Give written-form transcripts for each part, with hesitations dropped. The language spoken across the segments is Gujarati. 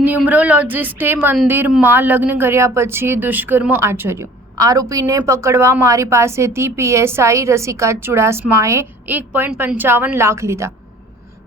ન્યુમરોલોજિસ્ટે મંદિરમાં લગ્ન કર્યા પછી દુષ્કર્મ આચર્યું। આરોપીને પકડવા મારી પાસેથી પીએસઆઈ રસિકા ચુડાસમાએ 1.55 લાખ લીધા।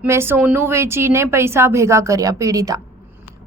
મેં સોનું વેચીને પૈસા ભેગા કર્યા। પીડિતા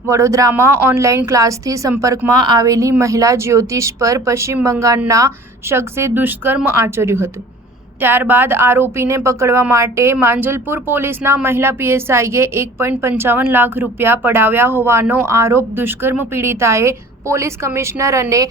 વડોદરામાં ઓનલાઈન ક્લાસથી સંપર્કમાં આવેલી મહિલા જ્યોતિષ પર પશ્ચિમ બંગાળના શખ્સે દુષ્કર્મ આચર્યું હતું। ત્યારબાદ આરોપીને પકડવા માટે માંજલપુર પોલીસના મહિલા પીએસઆઈએ 1.55 લાખ રૂપિયા પડાવ્યા હોવાનો આરોપ દુષ્કર્મ પીડિતાએ પોલીસ કમિશનર અને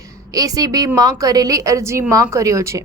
એસીબીમાં કરેલી અરજીમાં કર્યો છે,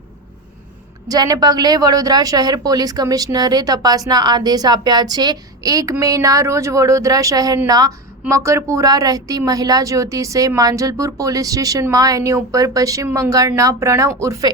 જેને પગલે વડોદરા શહેર પોલીસ કમિશનરે તપાસના આદેશ આપ્યા છે। 1 મેના રોજ વડોદરા શહેરના મકરપુરા રહેતી મહિલા જ્યોતિષે માંજલપુર પોલીસ સ્ટેશનમાં એની ઉપર પશ્ચિમ બંગાળના પ્રણવ ઉર્ફે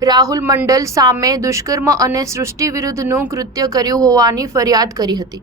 રાહુલ મંડલ સામે દુષ્કર્મ અને સૃષ્ટિ વિરુદ્ધનું કૃત્ય કર્યું હોવાની ફરિયાદ કરી હતી।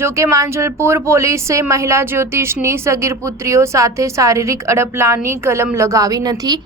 જોકે માંજલપુર પોલીસે મહિલા જ્યોતિષની સગીર પુત્રીઓ સાથે શારીરિક અડપલાની કલમ લગાવી નથી।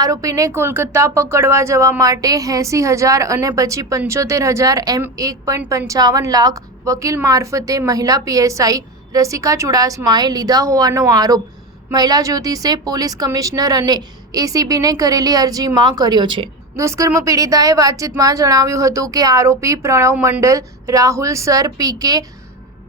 આરોપીને કોલકાતા પકડવા જવા માટે 80,000 અને પછી 75,000 એમ 1.55 લાખ વકીલ મારફતે મહિલા પીએસઆઈ રસિકા ચુડાસમાએ લીધા હોવાનો આરોપ મહિલા જ્યોતિષે પોલીસ કમિશનર અને એસીબીને કરેલી અરજીમાં કર્યો છે। દુષ્કર્મ પીડિતાએ વાતચીતમાં જણાવ્યું હતું કે આરોપી પ્રણવ મંડલ રાહુલ સર પીકે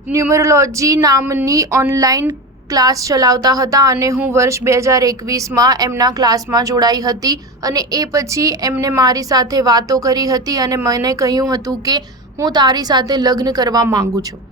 ન્યુમરોલોજી નામની ઓનલાઈન ક્લાસ ચલાવતા હતા અને હું વર્ષ 2021માં એમના ક્લાસમાં જોડાઈ હતી અને એ પછી એમને મારી સાથે વાતો કરી હતી અને મને કહ્યું હતું કે હું તારી સાથે લગ્ન કરવા માંગુ છું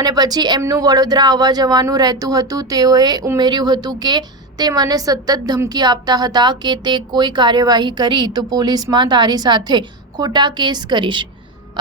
અને પછી એમનું વડોદરા આવવા જવાનું રહેતું હતું। તેઓએ ઉમેર્યું હતું કે તે મને સતત ધમકી આપતા હતા કે તે કોઈ કાર્યવાહી કરી તો પોલીસમાં તારી સાથે ખોટા કેસ કરીશ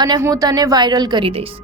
અને હું તને વાયરલ કરી દઈશ।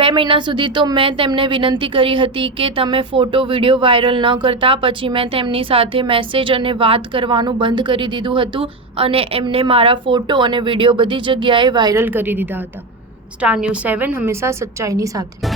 2 મહિના સુધી તો મેં તેમને વિનંતી કરી હતી કે તમે ફોટો વિડીયો વાયરલ ન કરતા। પછી મેં તેમની સાથે મેસેજ અને વાત કરવાનું બંધ કરી દીધું હતું અને એમને મારા ફોટો અને વિડીયો બધી જગ્યાએ વાયરલ કરી દીધા હતા। સ્ટાર ન્યૂઝ 7 હંમેશા સચ્ચાઈની સાથે।